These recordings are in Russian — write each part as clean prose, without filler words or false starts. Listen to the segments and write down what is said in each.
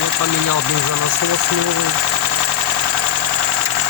Вот поменял бензонасос новый.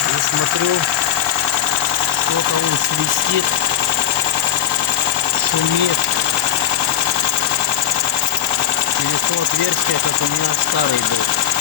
И смотрю, что-то он свистит, шумит. Через то отверстие, как у меня старый был.